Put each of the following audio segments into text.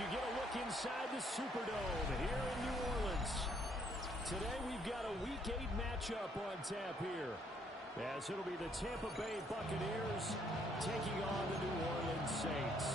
you get a look inside the Superdome here in New Orleans. Today we've got a Week 8 matchup on tap here, as it'll be the Tampa Bay Buccaneers taking on the New Orleans Saints.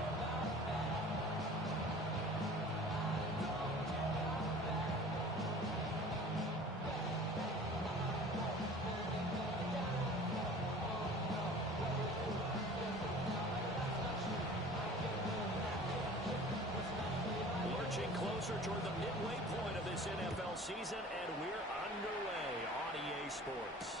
Closer toward the midway point of this NFL season, and we're underway on EA Sports.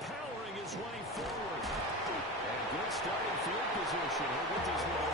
Powering his way forward. And good starting field position. He'll get this one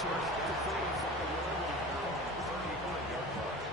to the 45-yard line. 35-yard line.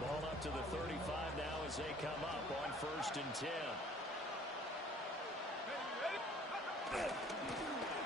Ball up to the 35 now as they come up on 1st and 10.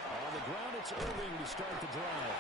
On the ground, it's Irving to start the drive.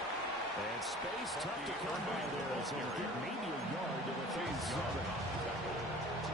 And space tough to come by there as he'll get maybe a yard to the 37.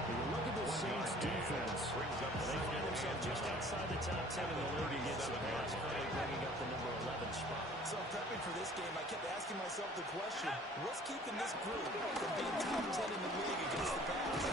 When you look at the Saints defense, they find themselves just outside the top 10 in the league against the pass, currently bringing up the number 11 spot. So prepping for this game, I kept asking myself the question, what's keeping this group from being top 10 in the league against the pass?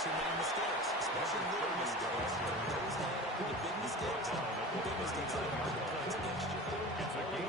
Too many mistakes, especially little mistakes. Those add up into big mistakes. Big mistakes add up into points against you.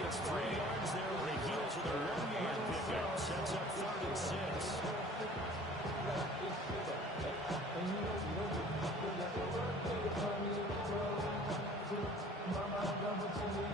It's 3 yards there on the heels of the 1-yard pickup. Sets up 3rd and 6.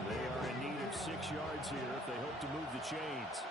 They are in need of 6 yards here if they hope to move the chains.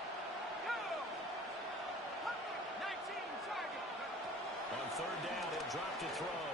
On 3rd down, he'll drop to throw.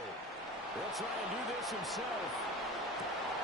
He'll try and do this himself.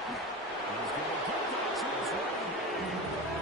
He's going to get that to his running back.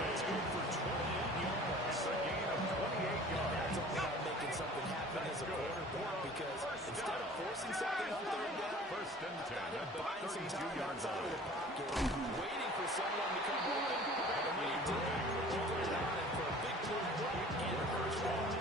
That's good for 28 yards. A gain of 28 yards. That's all about making something happen as a quarterback, because instead of forcing something on 3rd down, 1st and 10, buying some time outside of the pocket, waiting for someone to come open. And when he did, he put it on it for a big play and a first down.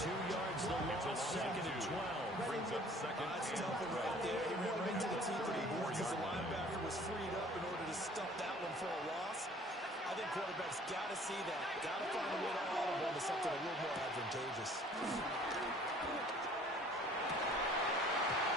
2 yards the loss, 2nd and 12. Brings up 2nd. That's tougher right there. He ran right to the teeth of the boards as the linebacker was freed up in order to stuff that one for a loss. I think quarterbacks got to see that. Got to find a way to audible into something a little more advantageous.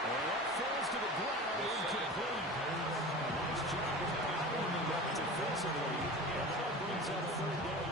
And that falls to the ground, incomplete. Nice job of following up defensively. And that brings up 3rd down.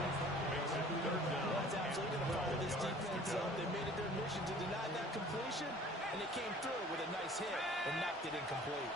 That's absolutely going to follow this defense up. They made it their mission to deny that completion, and it came through with a nice hit and knocked it incomplete.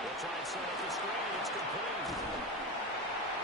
They'll try and set up the screen. It's complete.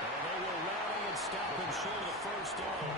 And they will rally and stop him short of the 1st down.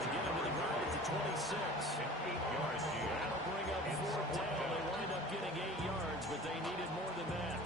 They get him to the ground at the 26. 8 yards. That'll bring up 4th down. They wind up getting 8 yards, but they needed more than that.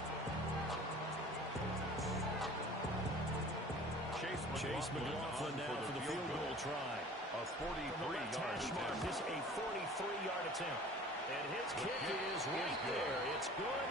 Chase McLaughlin now for the field goal try. A 43-yard attempt. This a 43-yard attempt. And his kick is right there. It's good.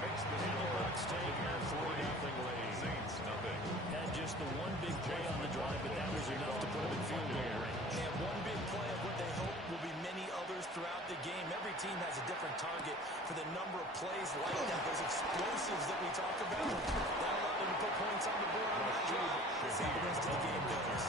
Makes the And the score Bucs take their 3-0 lead. Saints nothing. Had just the one big play on the drive, but that was enough to put them in field goal range. And one big play of what they hope will be many others throughout the game. Every team has a different target for the number of plays like that, those explosives that we talk about. That allowed them to put points on the board on that drive. See how the rest of the game goes.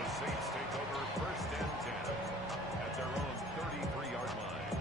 The Saints take over 1st and 10 at their own 33-yard line.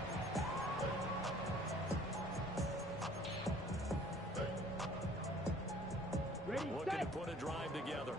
Looking to put a drive together.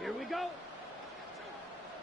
Here we go.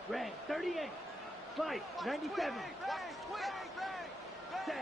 Red, 38. Fight, 97. 10.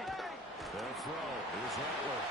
They'll throw. Here's Rattler.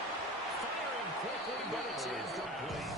Firing quickly, but it's incomplete.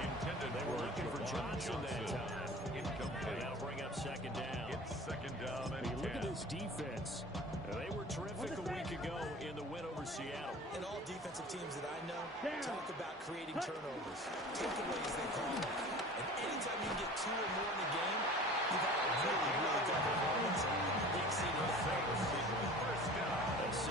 Intended They were looking for Johnson that time. Incomplete. And that'll bring up 2nd down. It's 2nd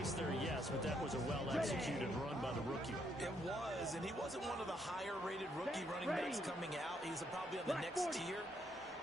space there, yes, but that was a well-executed run by the rookie. It was, and he wasn't one of the higher-rated rookie running backs coming out. He's probably on the next tier.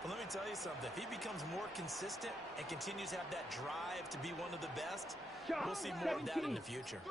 But let me tell you something. If he becomes more consistent and continues to have that drive to be one of the best, we'll see more of that in the future.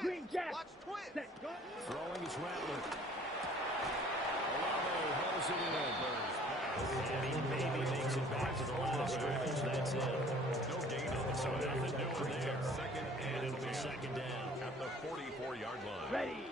Green Jack. Throwing is Rattler. Olave holds it in. And he maybe makes it back to the line of scrimmage. That's it. No gain on the So nothing doing there. Second And it'll be second down. at the 44-yard line. Ready.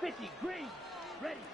50. Green. Ready.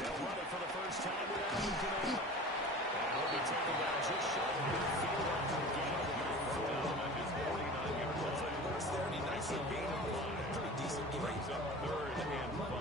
They'll run it for the first time without Alvin. And he'll be taken down just short of midfield after a gain of about 4. At his 49-yard line. First there, and he nicely gained on the line. Pretty decent gain. Brings up 3rd and 5.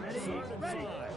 Ready. Third and Ready. 5.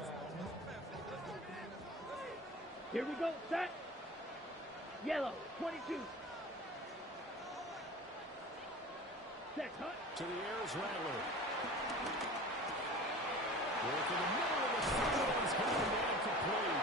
Here we go. Set. Yellow. 22. Set. Hut. To the air is Rattler. Work in the middle of the field. He's got the man complete.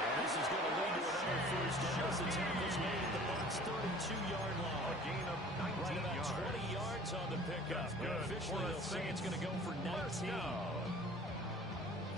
And this is going to lead to another first down as the tackle's made at the Bucs' 32-yard line. A gain of 19 Right about yards. 20 yards on the pickup. That's good. Officially, For a they'll say it's Saints going to go for 19.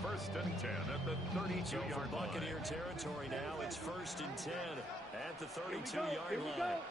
First and 10 at the So 32-yard for line. Buccaneer territory now, it's first and 10 at the Here we 32-yard go. line.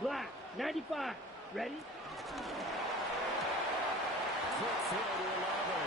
Black. 95. Ready. Quick throw to Olave.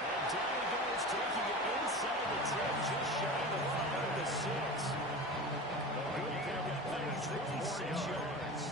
And down he goes, taking it inside the 10, just shy of the 5 to 6. Good pickup there, 56 yards.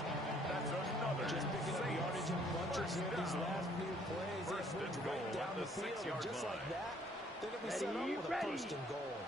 That's another Just picking up Saints yardage in bunches here these down. last few plays. They First moved and right goal down at the the field. 6-yard And just like line. that, they're going to be set up with a Ready. first and goal.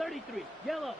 33. Yellow.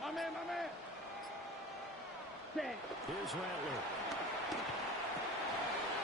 My man. Set. Here's Rattler.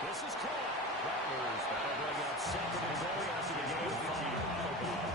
This is caught. Rattler's that'll bring up second and goal after the game.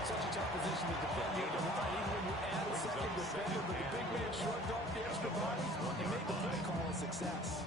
Such a tough position to defend near the line, even when you add a second defender, but the big man shrugged off the extra body and made the play call a success.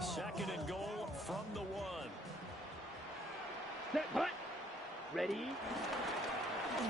Second and goal from the 1. Set. Hut. Ready. He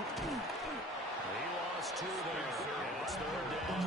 lost 2 there. And it's third down.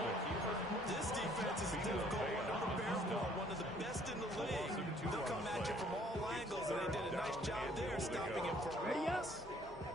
This defense is a difficult one to prepare for, one of the best in the league. They'll come at you from all angles, and they did a nice job there stopping him from Ready up. loss.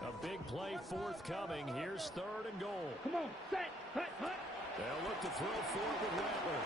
A big play forthcoming. Here's third and goal. Come on. Set. Hut. They'll look to throw forward with Rattler.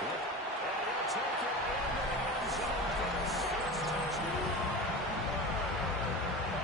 And he'll take it into the end zone for the first touchdown.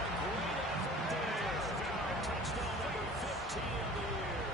A great effort there. Touchdown number 15 of the year.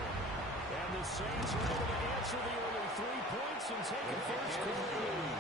And the Saints are able to answer the early 3 points and take a first quarter lead.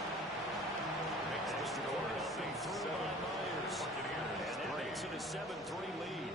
Extra quarter helping through by Myers. And that makes it a 7-3 lead.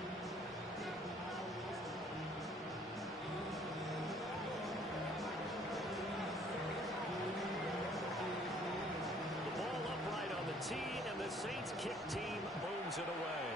The ball upright on the tee, and the Saints kick team booms it away.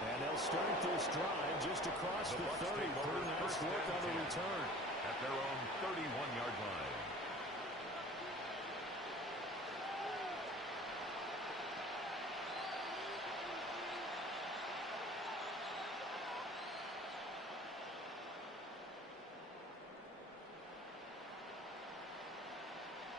And they'll start this drive just across the 30. Pretty nice work on the return. At their own 31-yard line.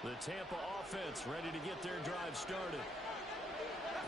The Tampa offense ready to get their drive started.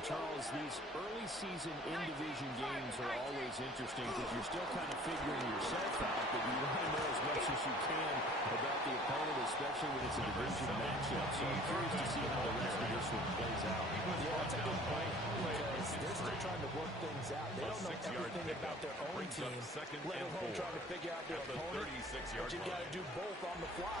Charles, these early season in-division games are always interesting because you're still kind of figuring yourself out, but you want to know as much as you can about the opponent, especially when it's a division matchup. So I'm curious to see how the rest of this one plays out. Yeah, that's a good point because they're still trying to work things out. They don't know everything about their own team, let alone trying to figure out their opponent. But you got to do both on the fly,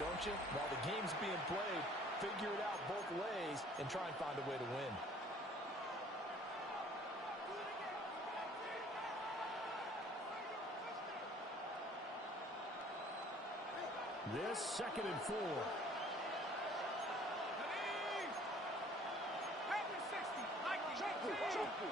don't you? While the game's being played, figure it out both ways and try and find a way to win. This 2nd and 4. A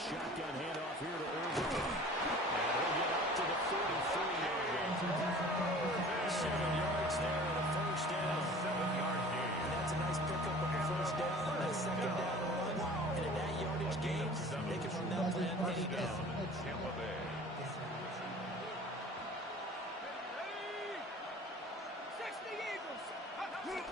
shotgun handoff here to Irving. And he'll get up to the 43-yard line. 7 yards there and a first down. 7-yard gain. And that's a nice pickup of a first down on that second down run. And in that yardage game, they can run that plan any down. Tampa Bay.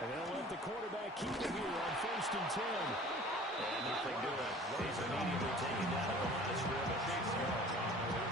And they'll let the quarterback keep it here on 1st and 10. And nothing doing. He's immediately taken down at the line of scrimmage.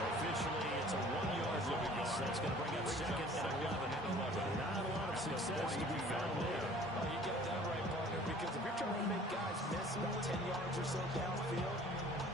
Officially, it's a 1-yard loss. That's going to bring up 2nd and 11. Not a lot of success to be found there. Oh, you got that right, partner, because if you're trying to make guys miss about 10 yards or so downfield,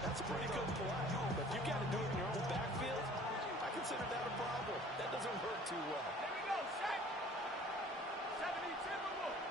that's a pretty good play. But if you got to do it in your own backfield, I consider that a problem. That doesn't work too well. Here we go, set. 70 Timberwolves.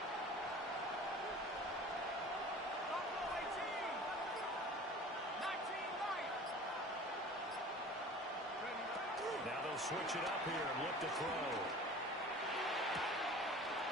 Buffalo 18. 19 Lions. Now they'll switch it up here and look to throw.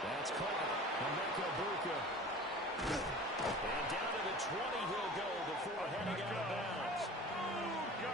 That's caught. Emeka Egbuka. And down to the 20 he'll go before heading out of bounds.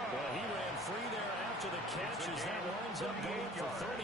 Well, he ran free there after the catch as that winds up going for 38.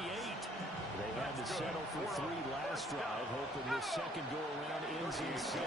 They had to settle for 3 last drive, hoping the second go-around ends in 6.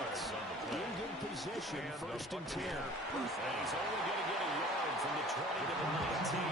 In good position, 1st and 10. And he's only going to get a yard from the 20 to the 19.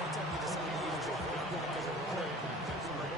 Anytime you decide to use your quarterback as a runner,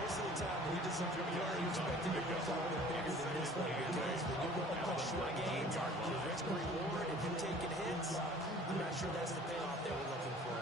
most of the time when you decide to play, you expect to get a little bit bigger than this one. Because when you're going on short games, your risk reward, if you're taking hits, I'm not sure that's the payoff they were looking for.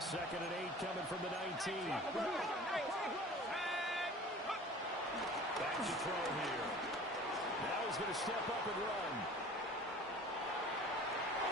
2nd and 8 coming from the 19. Back to throw here. Now he's going to step up and run.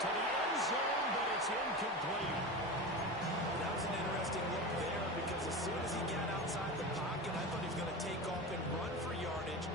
To the end zone, but it's incomplete. That was an interesting look there because as soon as he got outside the pocket, I thought he was going to take off and run for yardage.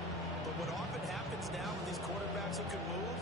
But what often happens now with these quarterbacks who can move,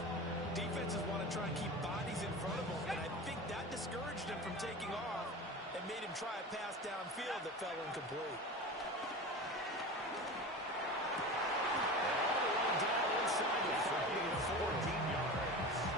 defenses want to try and keep bodies in front of them. And I think that discouraged him from taking off and made him try a pass downfield that fell incomplete.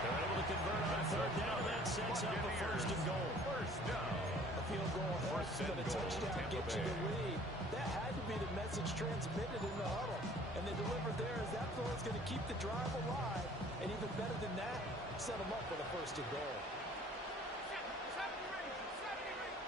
They're able to convert on 3rd down. That sets up a 1st and goal. First down. A field goal first and a touchdown get you the lead. That had to be the message transmitted in the huddle. And they delivered there as that throw is going to keep the drive alive. And even better than that, set them up with a 1st and goal.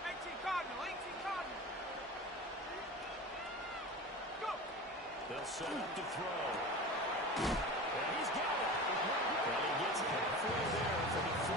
18 Cardinal, 18 Cardinal. Go. They'll set up to throw. And he's got it. And he gets halfway there for the 42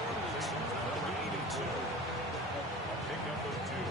on the gain of 2. A pickup of 2.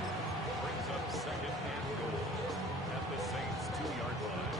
Brings up 2nd and goal at the Saints' 2-yard line.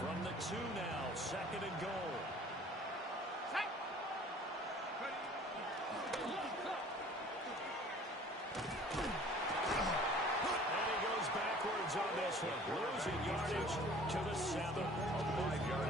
From the 2 now, 2nd and goal. Set. And he goes backwards on this one. Losing yardage to the 7.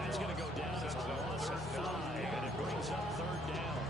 That's going to go down as a loss of 5. And it brings up 3rd down.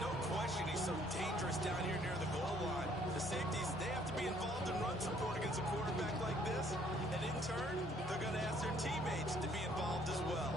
No question he's so dangerous down here near the goal line. The safeties, they have to be involved in run support against a quarterback like this. And in turn, they're going to ask their teammates to be involved as well.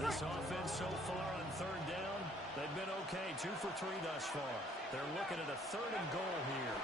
This offense so far on 3rd down, they've been okay. 2 for 3 thus far. They're looking at a 3rd and goal here.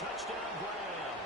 Touchdown, Graham.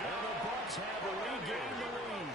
And the Bucs have regained the lead.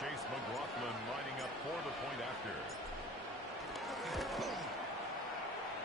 Chase McLaughlin lining up for the point after.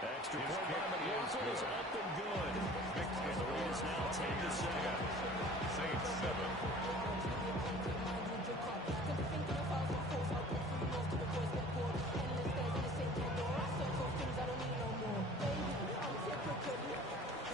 Extra point by McLaughlin is up and good. And the lead is now 10-7. Saints 7.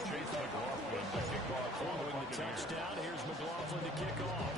Chase McLaughlin to kick off for the Following the Buccaneers. touchdown, here's McLaughlin to kick off.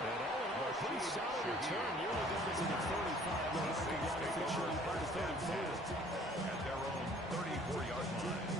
And all in all, pretty solid return. Nearly got into the 35. They'll mark it down officially by the 34. At their own 34-yard line.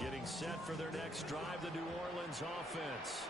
Getting set for their next drive, the New Orleans offense.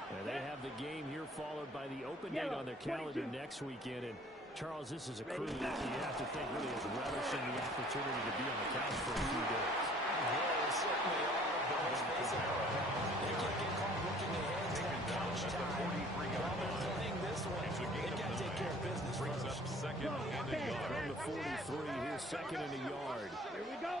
And they have the game here followed by the open date on their calendar next weekend. And Charles, this is a crew that you have to think really is relishing the opportunity to be on the couch for a few days. Yeah, they certainly are. But let's face it, they can't get caught looking ahead to couch time. While they're playing this one, they got to take care of business Brings up first. second and a yard. From the 43, here's second and a yard. Here we go.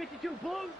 52 Blues.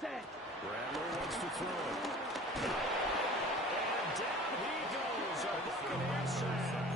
Set. Rattler wants to throw it. And down he goes. A Buccaneer sack.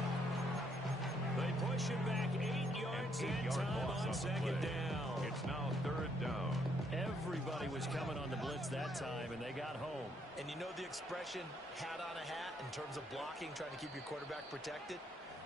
They push him back 8 yards and time on second down. It's now third down. Everybody was coming on the blitz that time, and they got home. And you know the expression, hat on a hat, in terms of blocking, trying to keep your quarterback protected?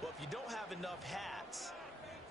Well, if you don't have enough hats,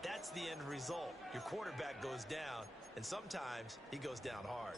that's the end result. Your quarterback goes down, and sometimes he goes down hard.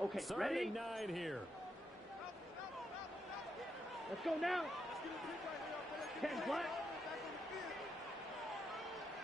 Okay, Third ready? and 9 here. Let's go now. 10 black.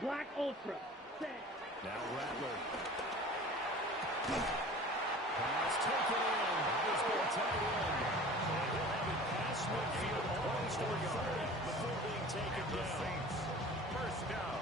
Black Ultra. Set. Now Rattler. Pass taken in. He's been tied in. And he'll have it past midfield almost to the 30 before being taken The down. Saints, first down.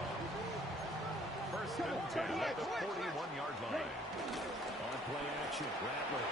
First and 10 at the 41-yard line. On play action, Rattler.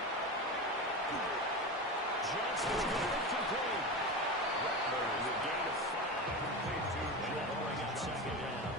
Johnson's got it complete. Rattler is a gain of 5. Complete to Bring up second down.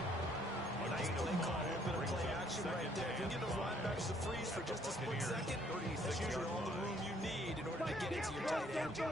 Nice play call, a little bit of play action right there. If you can get those linebackers to freeze for just a split second, that's usually all the room you need in order to get into your tight end. Go.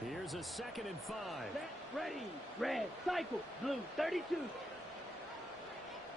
Here's a second and 5. Set. Ready. Red. Cycle. Blue. 32.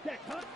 Set. Hunt.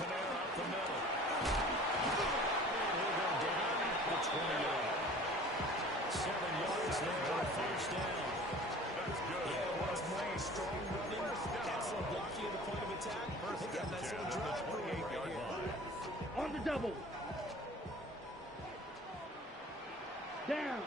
Kamara up the middle. And he'll go down at the 28. 7 yards there on first down. That's good. Yeah, it was more strong running, excellent blocking at the point of attack. They got a nice little drive going right 28-yard here. line. On the double. Down.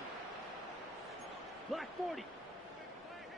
Black 40.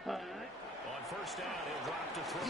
Hut. On first down, he'll drop to throw.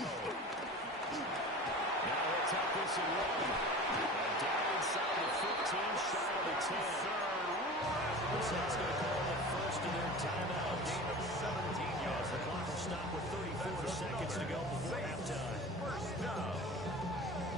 Now he'll tuck this and run. And down inside the 15, shy of the 10. The Saints going to call the first of their timeouts. Gain of 17 yards. The clock will stop with 34 seconds to go before halftime. First down.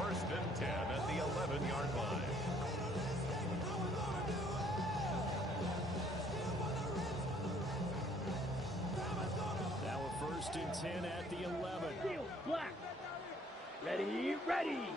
First and 10 at the 11-yard line. Now a first and 10 at the 11. Steel. Black. Ready. Ready.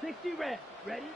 60 red. Ready.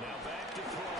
Now back to throw.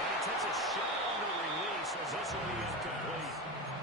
And he takes a shot on the release as this will be incomplete.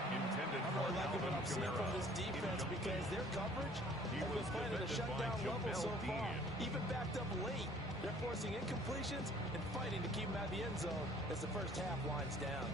Intended I'm for really liking what I'm seeing Kamara. from this defense because their coverage He has was been playing at a defended shutdown by level so Jamel far. Dean. Even backed up late. They're forcing incompletions and fighting to keep him out of the end zone as the first half winds down.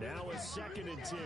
Now a second and 10.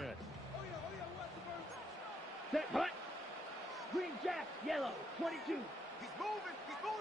Set. Hunt. Green jack. Yellow. 22. He's moving,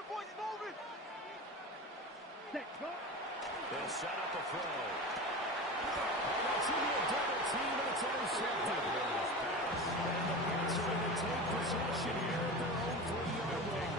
boys, he's moving. Set. Go. They'll set up a throw. Oh, that's in a double team, and it's intercepted. And the Pats are going to take possession here at their own 3-yard line.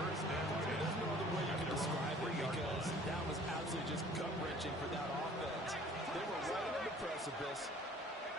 First and 10. There's no other way you can describe it because that was absolutely just gut-wrenching for that offense. They were right on the precipice.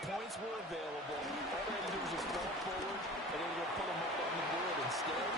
Points were available. All they had to do was just fall forward, and they were going to put them up on the board instead.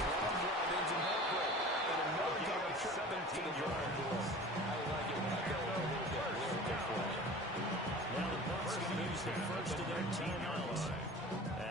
Long drive ends in heartbreak, and another guy trip them to the ground. I like it when I go a little bit lyrical for you. Now the Bucs going to use the first of their timeouts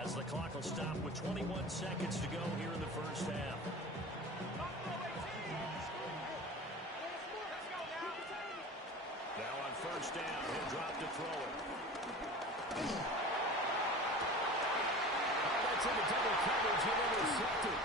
as the clock will stop with 21 seconds to go here in the first half. Now on first down, he'll drop to throw it. That's in the double coverage and intercepted.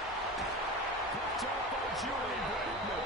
Picked up by Julian Blackmon.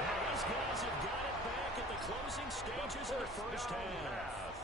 And these guys have got it back at the closing stages of the first half.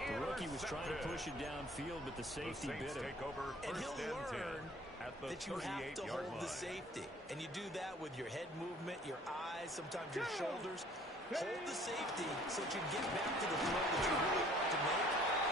The rookie was trying to push it downfield, but the safety bit him. Take over And first he'll and 10 learn at the that you have to 38-yard hold line. the safety. And you do that with your head movement, your eyes, sometimes your shoulders. Hold the safety so that you get back to the throw that you really want to make.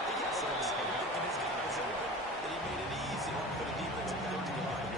He gets so excited thinking his guy is open that he made it easy for the defensive back to go out.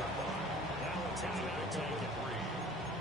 Now a timeout taken.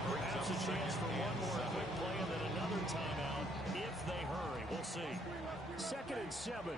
Perhaps a chance for one more quick play and then another timeout if they hurry. We'll see. 2nd and 7.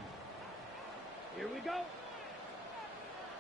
Here we go.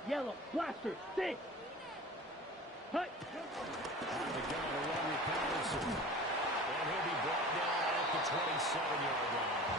Yellow, blaster, stick. Hut. Out of the gun to run with Patterson. And he'll be brought down at the 27-yard line.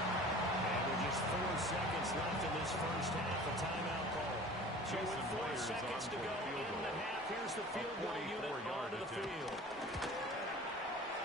And with just 4 seconds left in this first half, a timeout call. So with 4 seconds to go in the half, here's the field goal unit onto the field.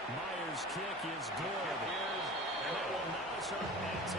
Myers' kick is good. And that will knock us up at 10.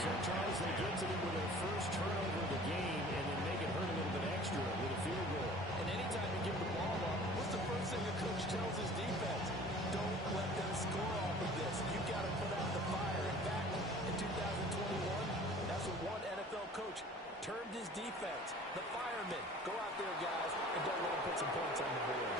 So, Charles, they get to them with their first turnover of the game and then make it hurt a little bit extra with a field goal. And anytime you give the ball up, what's the first thing the coach tells his defense? Don't let them score off of this. You've got to put out the fire. In fact, in 2021, that's what one NFL coach termed his defense. The firemen. Go out there, guys, and don't let them put some points on the board.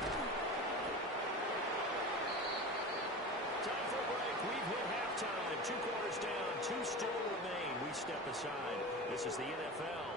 Time for a break. We've hit halftime. 2 quarters down. 2 still remain. We step aside. This is the NFL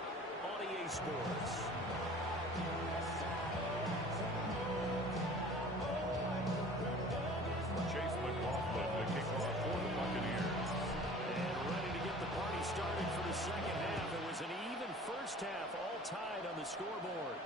on EA Sports. Chase McLaughlin to kick off for the Buccaneers. And ready to get the party started for the second half. It was an even first half, all tied on the scoreboard.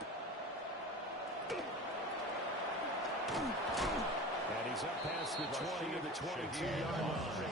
And he's up past the 20 to the 22-yard line.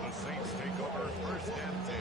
The Saints take over first and 10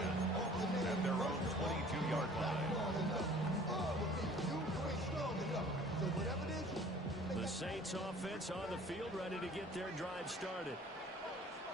at their own 22-yard line. The Saints offense on the field, ready to get their drive started.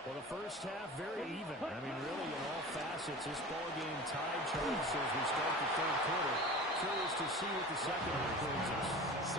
Well, the first half, very even. I mean, really, in all facets, this ball game tied, Charles, as we start the third quarter. Curious to see what the second half brings us.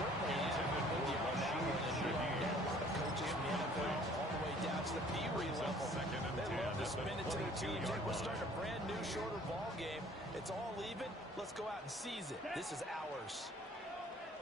Certainly, Intended for Rashid Shaheed. a lot of coaches in the NFL all the way down to the Pee Wee level. Second and They 10 love to at the spin it to the 22-yard two. We're line. starting a brand new, shorter ball game. It's all even. Let's go out and seize it. This is ours.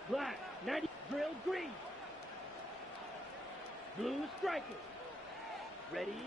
Black, 90, drill, green. Blue striker. Ready?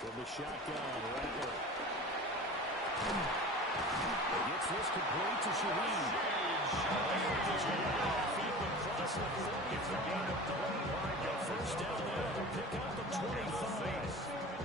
From the shotgun, Rattler. Gets this complete to Shaheed. Field across the 40. It's a gain of 25. First down there. They'll pick up the 25.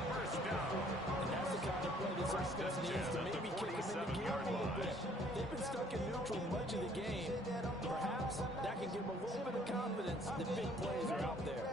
First down. And that's the kind of play this offense needs to maybe kick them in the gear a little bit. They've been stuck in neutral much of the game. Perhaps that can give them a little bit of confidence that big plays are out there.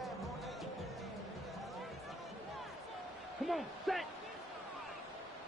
Come on, set.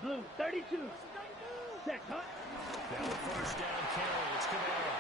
Blue, 32. Set, hut. Now the first down carry. It's Kamara.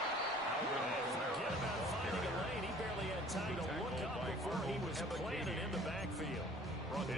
Forget about finding a lane. He barely had time to look up before he was planted in the backfield.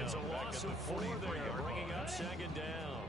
It's a loss of 4 there, bringing up second down.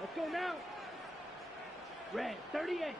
Let's go now. Red, 38.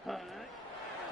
Hut.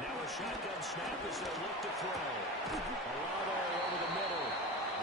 Now a shotgun snap as they look to throw. Olave over the middle.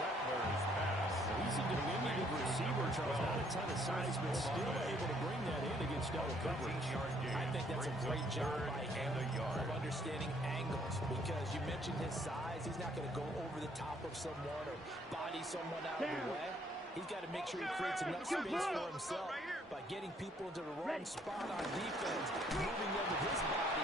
Rattler's pass. He's a diminutive receiver, Charles. Not a ton of size, but still able to bring that in against double coverage. 13-yard gain. I think that's a Brings great up job third by and him a yard. of understanding angles, because you mentioned his size. He's not going to go over the top of someone or body someone out of the way. He's got to make sure he creates enough space for himself by getting people into the wrong spot on defense, moving them with his body,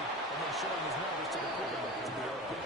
and then showing his numbers to the quarterback to be open.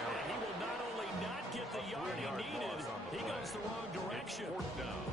And he will not only not get the yard he needed, he goes the wrong direction. Fourth down.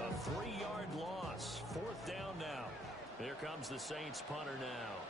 A 3-yard loss. 4th down now. Here comes the Saints punter now,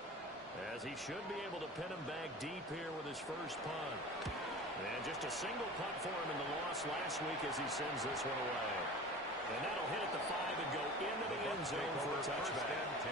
as he should be able to pin him back deep here with his first punt. And just a single punt for him in the loss last week as he sends this one away. And that'll hit at the 5 and go into the end zone for a First touchback. and 10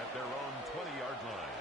at their own 20-yard line.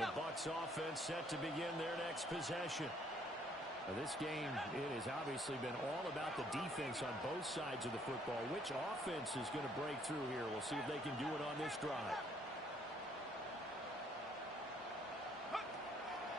The Bucs offense set to begin their next possession. Now, this game, it has obviously been all about the defense on both sides of the football. Which offense is going to break through here? We'll see if they can do it on this drive.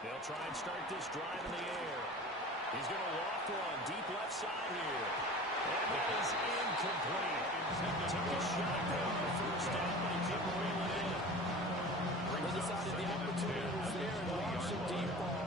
They'll try and start this drive in the air. He's going to loft one deep left side here. And that is incomplete. Took a shot there on the first down, but he couldn't reel it in. They decided the opportunity was there and launched a deep ball.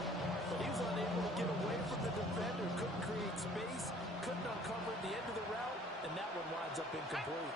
He was unable to get away from the defender, couldn't create space, couldn't uncover the end of the route, and that one winds up incomplete.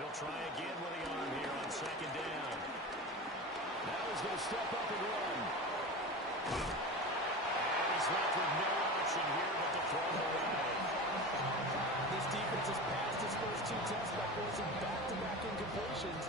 He'll try again with the arm here on second down. Now he's going to step up and run. And he's left with no option here but to throw away. This defense has passed its first two tests by forcing back-to-back incompletions.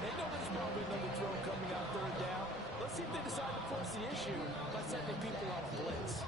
They know there's probably another throw coming out third down. Let's see if they decide to force the issue by sending people on a blitz.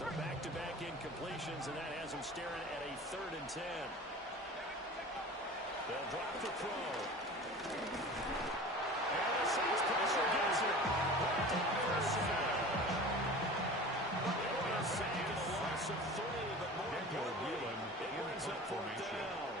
So back-to-back incompletions, and that has them staring at a 3rd and 10. They'll drop the throw. And the Saints pressure gets it. It was a sack and a loss of 3, but more importantly, it brings up 4th down.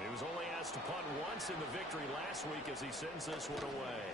He was only asked to punt once in the victory last week as he sends this one away.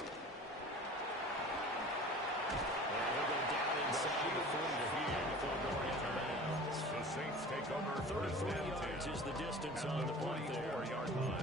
And he'll go down inside the 40 here before going out of bounds. The Saints take over 33 yards is the distance on the punt there.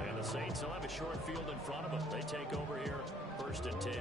And the Saints will have a short field in front of them. They take over here 1st and 10.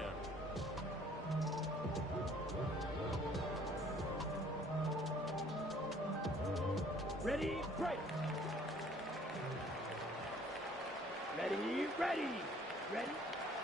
Ready, break. Ready, ready. Ready.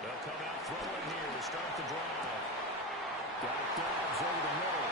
They'll come out throwing here to start the drive. Got Dobbs over the middle.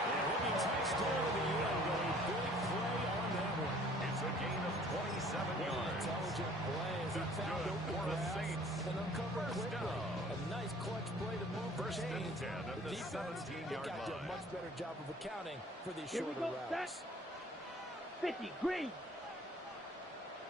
And he'll be touchdown to the end. A big play on that one. It's a gain of 27 yards. Intelligent play as he found open grass and uncovered quickly. A nice clutch play to move the First and chains. 10 at The the defense, 17-yard they got to do a line. much better job of accounting for these Here we shorter go. routes. Set. 50, green.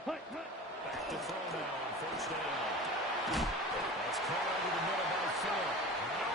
Hut, hut. Back to throw now on 1st down. That's caught over the middle by Phillip.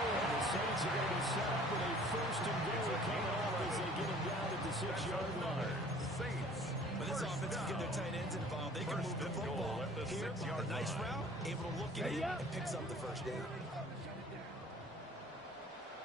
And the Saints are going to be set up with a 1st and goal coming off as they get him down at the 6-yard line. Saints. When this offense can get their tight ends involved, they can move the football. At the Here, 6-yard a nice line. route, able to look at it and picks up the 1st down.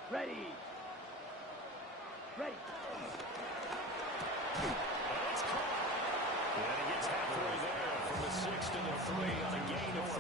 Ready. Ready. That's caught. And he gets halfway there from the 6 to the 3 on a gain of 3.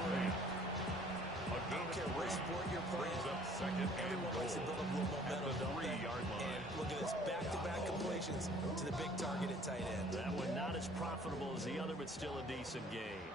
I don't care what sport you're playing. Brings up 2nd and Everyone likes to goal. build up a little At momentum, the don't they? 3-yard line. And look at this, back-to-back completions to the big target at tight end. That one not as profitable as the other, but still a decent game.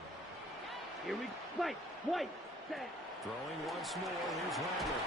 Here we fight. White. Set. Throwing once more. Here's Rattler.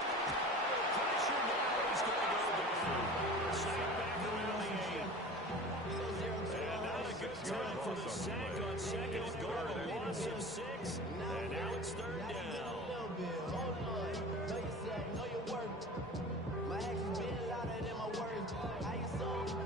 Pressure now. He's going to go down. Sack back around the 8. And not a good time for the sack on 2nd and goal. A loss of 6. And now it's 3rd down.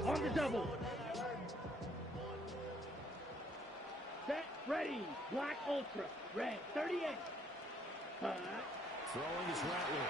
On the double. Set. Ready. Black Ultra. Red. 38. Hut. Throwing is Rattler.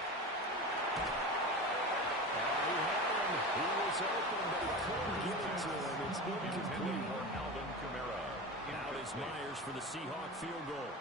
He had him. He was open, but he couldn't get it to him. It's incomplete. For Alvin Kamara. Out is Myers for the Seahawk field goal.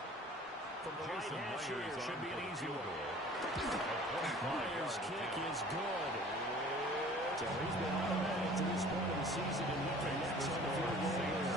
From the right Jason hash here, Myers should on be an for the easy field one. goal. Myers' kick is good. So he's been automatic to this point of the season, and he connects on the field goal there.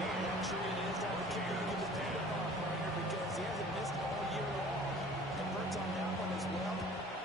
Luxury it is to have a kicker you can depend upon, partner, because he hasn't missed all year long. Converts on that one as well.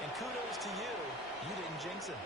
And kudos to you. You didn't jinx him.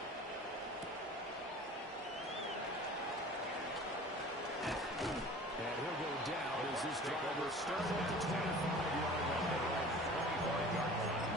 And he'll go down as this driver starts at the 25-yard line. 25-yard line.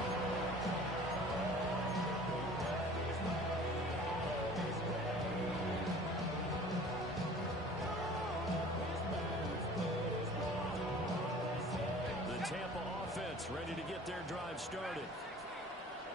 The Tampa offense ready to get their drive started.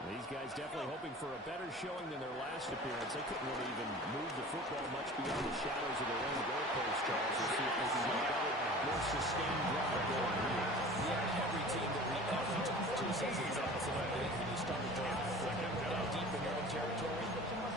These guys definitely hoping for a better showing than their last appearance. They couldn't really even move the football much beyond the shadows of their own goalpost, Charles. We'll see if they can get better, more sustained drive going here. Yeah, every team that we ever talk to says it's almost like when you start a drive that deep in your own territory,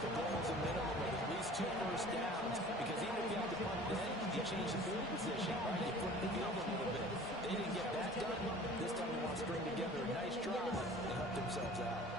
the goal is a minimum of at least 2 first downs, because even if you have to punt it in, you change the field position, right? You flip the field a little bit. They didn't get that done. This time they want to string together a nice drive and help themselves out.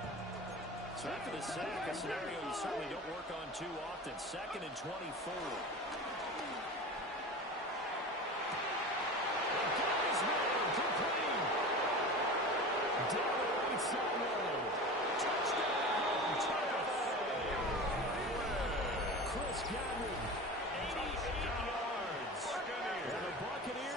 So after the sack, a scenario you certainly don't work on too often. 2nd and 24.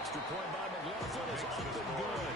Extra point by McLaughlin is up and good.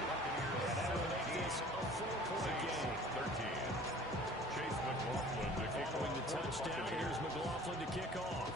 And that will make this a 4-point game. 13. Chase McLaughlin to kick Following the touchdown, here's McLaughlin to kick off.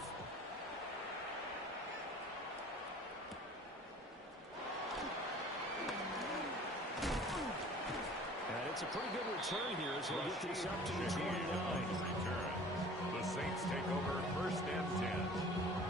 And it's a pretty good return here as we get this up to the 29. Return. The Saints take over 1st and 10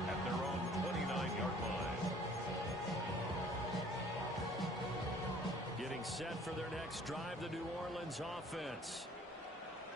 at their own 29-yard line. Getting set for their next drive, the New Orleans offense.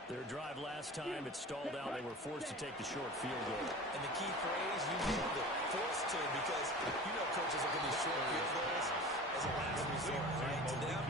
Their drive last time, it stalled out. They were forced to take the short field goal. And the key phrase, you nailed it, forced to, because you know coaches are going to be short field goals as a last resort, right? To them,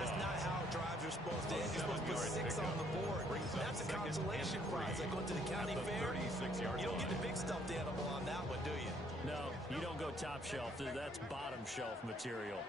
that's not how drives are supposed to end. You're supposed to put 6 on the board. That's a consolation prize. Like going to the county fair, you don't get the big stuffed animal on that one, do you? No, you don't go top shelf. That's bottom shelf material.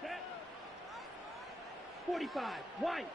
45, White.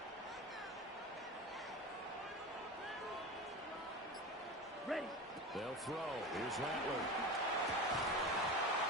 Ready. They'll throw. Here's Rattler.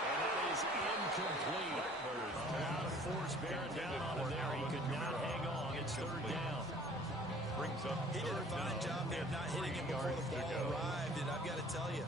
And that is incomplete. A lot of force bearing down on him there. He could not hang on. It's 3rd down. Brings up He did a fine job there not hitting him before the ball arrived, and I've got to tell you,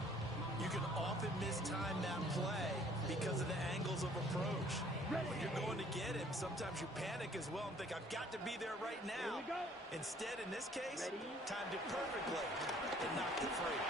you can often mistime that play because of the angles of approach. When you're going to get him, sometimes you panic as well and think, I've got to be there right now. Instead, in this case, timed it perfectly and knocked it free.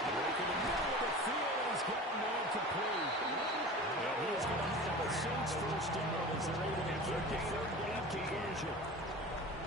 Breaking the middle of the field, he's got a man complete. Well, he's going to have a Saints first down as they're able to get the 3rd down conversion.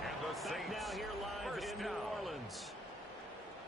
And the Back now here live in New Orleans.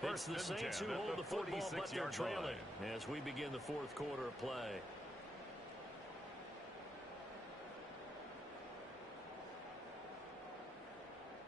It's the Saints who hold the football, but they're trailing as we begin the 4th quarter of play.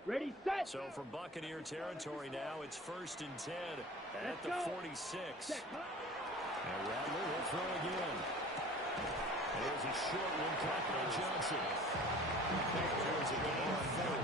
Ready, set. So from Buccaneer territory now, it's 1st and 10 at the 46. And Rattler will throw again. There's a short one caught by Johnson. There's a gain of 4.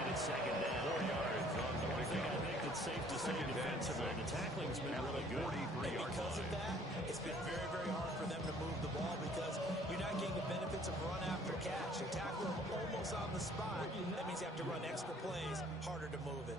And it's 2nd down. 4 yards on the One thing I think that's safe to say defensively, the tackling's been really good. 43-yard Because of that, it's been very, very hard for them to move the ball because you're not getting the benefits of run after catch. You tackle them almost on the spot. That means you have to run extra plays, harder to move it.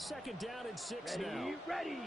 2nd down and 6 Ready, now. ready.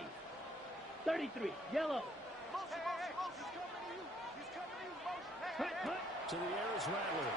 33, yellow. Motion, motion, he's coming to you. He's coming to you, motion. Hut, hut. To the air is Rattler.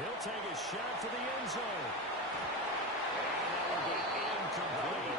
He'll take a shot for the end zone. And that will be incomplete.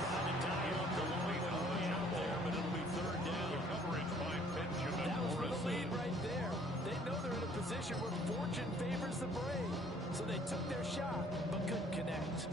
Trying to dial up the long way out there, but it'll be 3rd down. Coverage by Benjamin That was the Morrison. lead right there. They know they're in a position where fortune favors the brave. So they took their shot, but couldn't connect.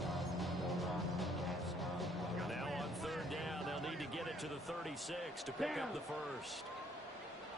Now on 3rd down, they'll need to get it to the 36 to pick up the first.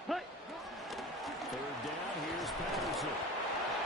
Hut. 3rd down, here's Patterson.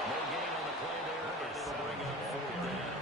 No gain on the play there, and it'll bring up 4th down.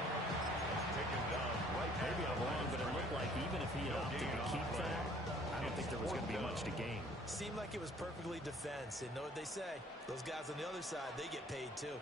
Taken down right Maybe I'm wrong, but it looked like even if he had opted to keep that, I don't think there was going to be much to gain. Seemed like it was perfectly defense. And know what they say? Those guys on the other side, they get paid too.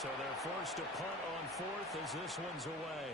So they're forced to punt on 4th as this one's away.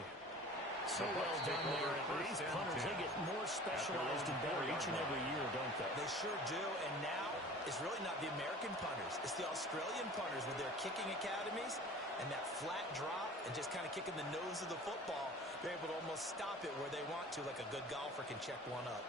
So well done there. These punters, they get more specialized and better each and every year, don't they? They sure do. And now it's really not the American punters. It's the Australian punters with their kicking academies and that flat drop and just kind of kicking the nose of the football. They're able to almost stop it where they want to, like a good golfer can check one up.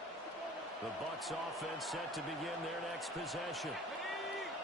The Bucs offense set to begin their next possession.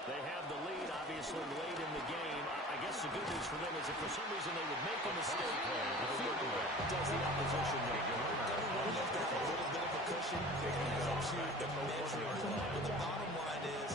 They have the lead, obviously, late in the game. I guess the good news for them is if for some reason they would make a mistake, the field goal does the opposition no good. Everyone has got a little bit of a cushion, and it helps you immeasurably. But the bottom line is,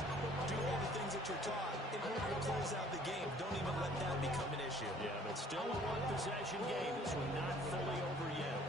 do all the things that you're taught in order to close out the game. Don't even let that become an issue. Yeah, but still a one-possession game. This one not fully over yet.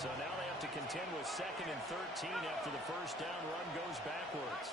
So now they have to contend with 2nd and 13 after the first down run goes backwards.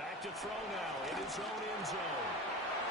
Back to throw now in his own end zone.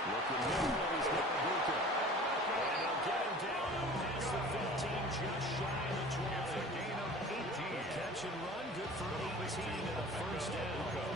Looking middle, he's got Luka. And he'll get him down past the 15, just shy of the 20. It's a gain of 18. The catch and run, good for 18 and a first down.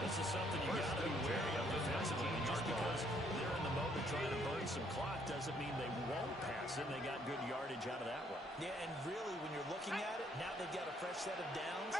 This is something you got to be wary of defensively. Just because they're in the mode of trying to burn some clock doesn't mean they won't pass it. They got good yardage out of that one. Yeah, and really, when you're looking at it, now they've got a fresh set of downs.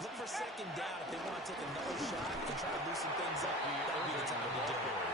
Look for 2nd down if they want to take another shot and try to loosen things up. That would be the time to do it.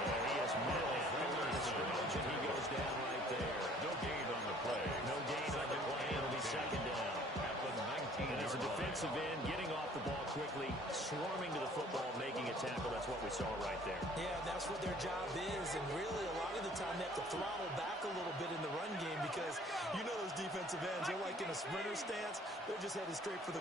Yeah, he is middle over the scrimmage, and he goes down right there. No gain on the play. No gain on the play. It'll be 2nd down. At the 19. And as a defensive end, getting off the ball quickly, swarming to the football, making a tackle. That's what we saw right there. Yeah, that's what their job is. And really, a lot of the time, they have to throttle back a little bit in the run game because you know those defensive ends, they're like in a sprinter stance. They're just headed straight for the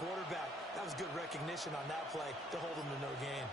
quarterback. That was good recognition on that play to hold them to no gain.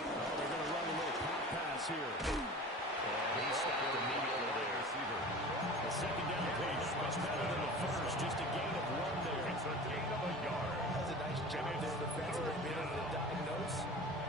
They're going to run a little pop pass here. And he stopped immediately there. The 2nd down push, much better than the first. Just a gain of 1 there. It's a gain of a yard. That's a nice job there defensively, being able to diagnose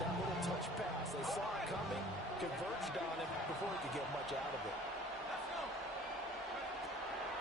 that little touch pass. They saw it coming, converged on it before he could get much out of it.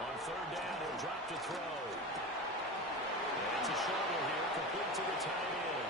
On 3rd down, he'll drop to throw. And it's a shoulder here, complete to the tight end.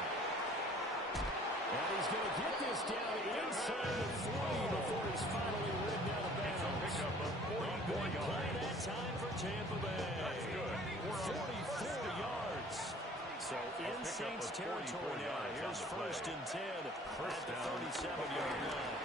And he's going to get this down inside the 40 before he's finally ridden out of bounds. Pick up a 44 Big play yards. that time for Tampa Bay. That's good. 44 yards. So in Saints territory now. Here's 1st and 10 at the 37-yard line.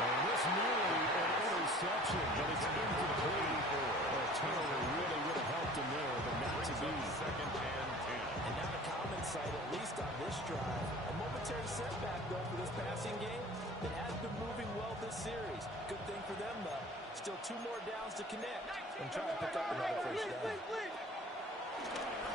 And this nearly an interception, but it's incomplete. A turnover really would have helped him there, but not to be. 2nd and 10. And now the common sight, at least on this drive. A momentary setback, though, for this passing game that has been moving well this series. Good thing for them, though. Still 2 more downs to connect and try to pick up another first down.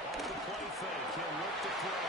Off the play fake, he'll look to throw.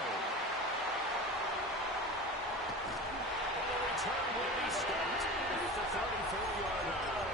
And the return will be stopped at the 34-yard line.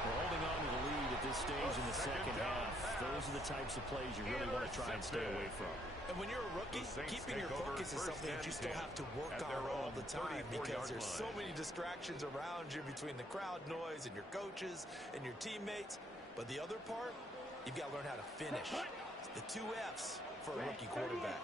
We're holding on to the lead at this stage in the second half. Those are the types of plays you really want to try and stay away from. And when you're a rookie, keeping your focus is something that you still have to work on all the time because there's so many distractions around you between the crowd noise and your coaches and your teammates. But the other part, you've got to learn how to finish. It's the 2 F's for a rookie quarterback.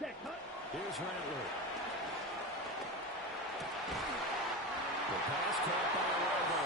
Here's Rattler. The pass caught by Romo.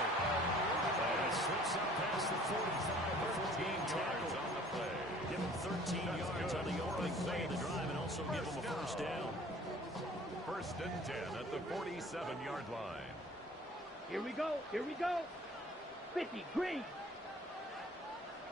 And it slips up past the 45 before being tackled on the play. Give him 13 yards on the opening play of the drive and also give him a first down. 1st and 10 at the 47-yard line. Here we go. Here we go. 50, green.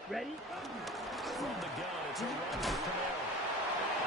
Ready? From the gun, it's a run for Camaro.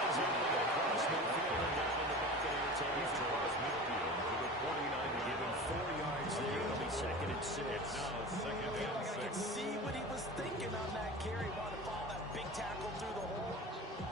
He's able to get across midfield and down in the Buccaneer territory. Across midfield to the 49. Give him 4 yards there. It'll be 2nd and 6. Now 2nd and I can 6. see what he was thinking on that carry. Wanted to follow that big tackle through the hole.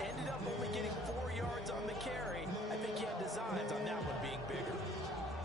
Ended up only getting 4 yards on the carry. I think he had designs on that one being bigger.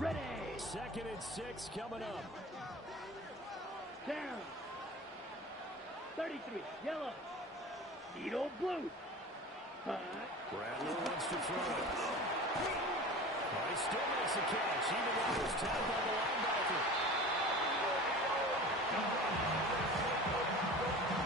Ready. 2nd and 6 coming up. Down. 33, yellow. Needle blue. Rattler wants to throw. Well, he still makes the catch, even though he was tapped by the linebacker.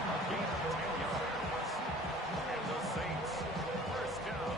A gain of 10 yards. And the Saints, 1st down.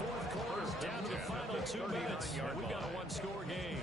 4th quarter, down to the final 2 minutes. And we've got a 1-score game.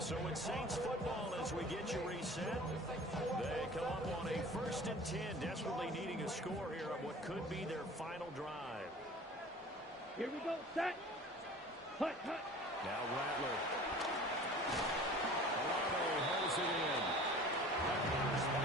So it's Saints football as we get you reset. They come up on a 1st and 10, desperately needing a score here on what could be their final drive. Here we go. Set. Hut, hut. Now Rattler. Alano holds it in.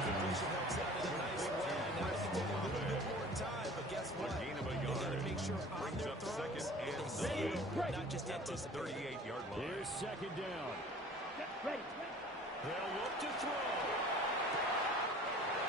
Position helps out in a nice way. Now they can take a little bit more time, but guess what? A gain of a They got to yard. make sure but not just anticipated. 38-yard line. Here's second down. Ready. They'll look to throw.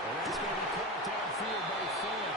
And that's going to be caught downfield by Fant.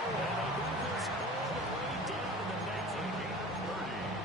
And they move this all the way down to the 19.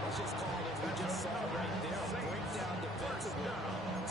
Let's just call it, we just saw right there, a breakdown defensively.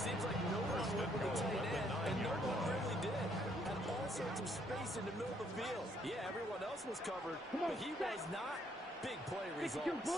Seems like no one went with the tight end, and no one really did. Had all sorts of space in the middle of the field. Yeah, everyone else was covered, but he was not. Big play results.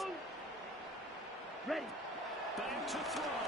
Ready. Back to throw.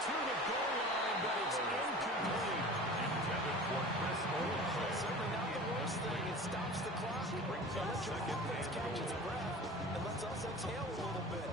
To the goal line, but it's incomplete. Intended for Chris Olsen. Certainly not the worst thing. It stops the clock. Brings So up lets your second offense and catch its goal. breath and lets us exhale a little bit.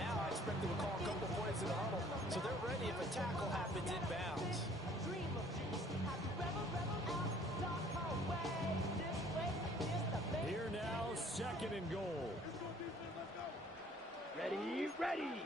Now I expect them to call a couple plays in the huddle, so they're ready if a tackle happens inbounds. Here now, second and goal. Ready.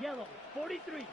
Yellow, 43.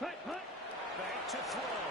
Hut. Back to throw.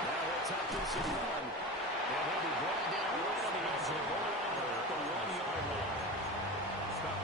Now he'll tuck this and run. And he'll be brought down right on the edge of the goal line at the 1-yard line.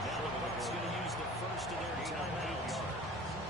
Now the Bucs going to use the first of their timeouts.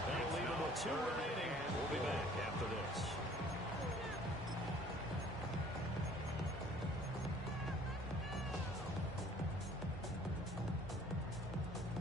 That'll leave them with 2 remaining. We'll be back after this.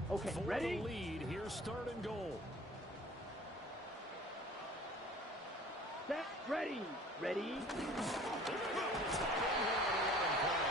Okay, For ready? the lead, here's third and goal. Set, ready. They're going to go with the tight end here on the run play.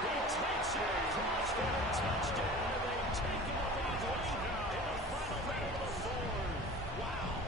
He takes it across for a touchdown, and they take him up in the lead in the final minute of the fourth. Wow.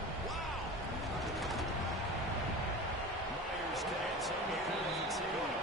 Myers can add something to the team.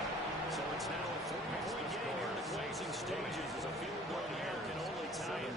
So it's now a 3-point game here in the closing stages as a field goal here can only tie it.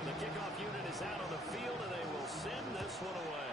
The kickoff unit is out on the field, and they will send this one away.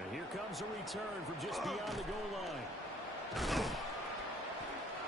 And here comes a return from just beyond the goal line.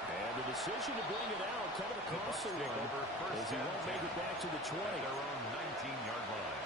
And the decision to bring it out, kind of a costly one, as he won't make it back to the 20. Their own 19-yard line.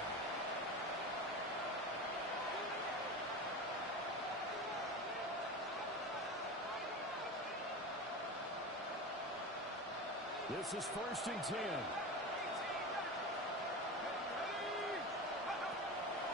This is first and 10.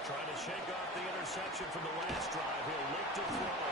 Trying to shake off the interception from the last drive. He'll look to throw.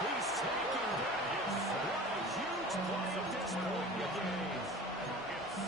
He's taken down. What a huge play at this point in the game.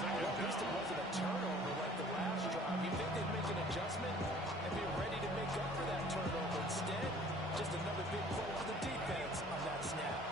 Well, at least it wasn't a turnover like the last drive. You'd think they'd make an adjustment and be ready to make up for that turnover. Instead, just another big play for the defense on that snap.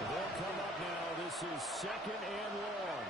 They'll come up now. This is second and long.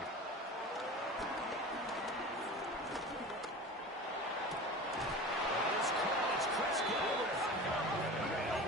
It's Chris Godwin.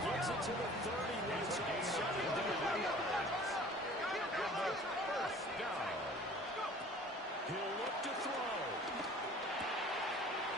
He gets it to the 30 when it's all said and done. First down. He'll look to throw.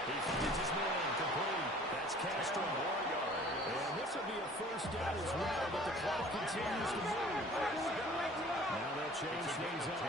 He finds his man complete. That's Castro. And this will be a first down as well, but the clock continues to move. Now they'll change things up.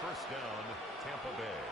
First down, Tampa Bay.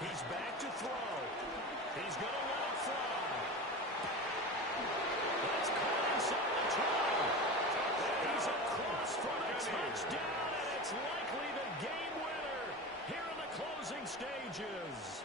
He's back to throw. He's going to let it fly. That's caught inside the 20. He's across for the touchdown, and it's likely the game winner here in the closing stages.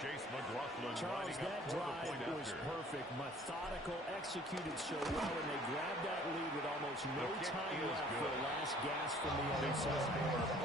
Chase McLaughlin Charles, lining up that for the drive point was after. perfect, methodical, executed so well, and they grabbed that lead with almost no The kick time is left good. for a last gasp from the other side.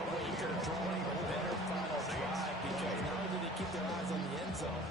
Well, you could have drawn a better final drive because not only did they keep their eyes on the end zone,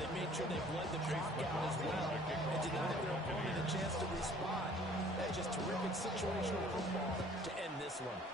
they made sure they bled the clock out as well and denied their opponent a chance to respond. That's just terrific situational football to end this one.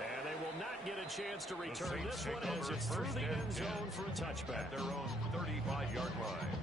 And they will not get a chance to return Saints this one take as over it's through first the and end 10 zone for a touchback. At their own 35-yard line.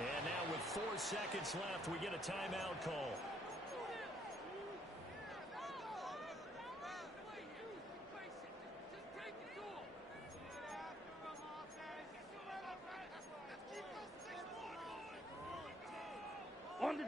And now with 4 seconds left, we get a timeout call.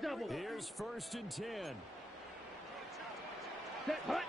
double. Here's 1st and 10. Set, hut.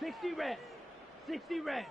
60 red. 60 red.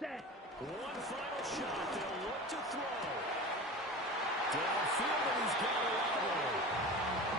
Set. One final shot. They'll look to throw. Downfield, and he's got it all the way.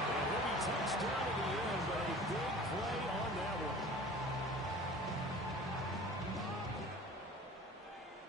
And he'll be touchdown at the end, but a big play on that one.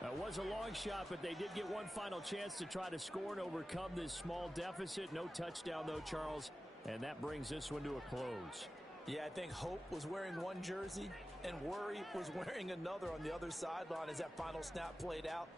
That was a long shot, but they did get one final chance to try to score and overcome this small deficit. No touchdown, though, Charles. And that brings this one to a close. Yeah, I think Hope was wearing one jersey and Worry was wearing another on the other sideline as that final snap played out.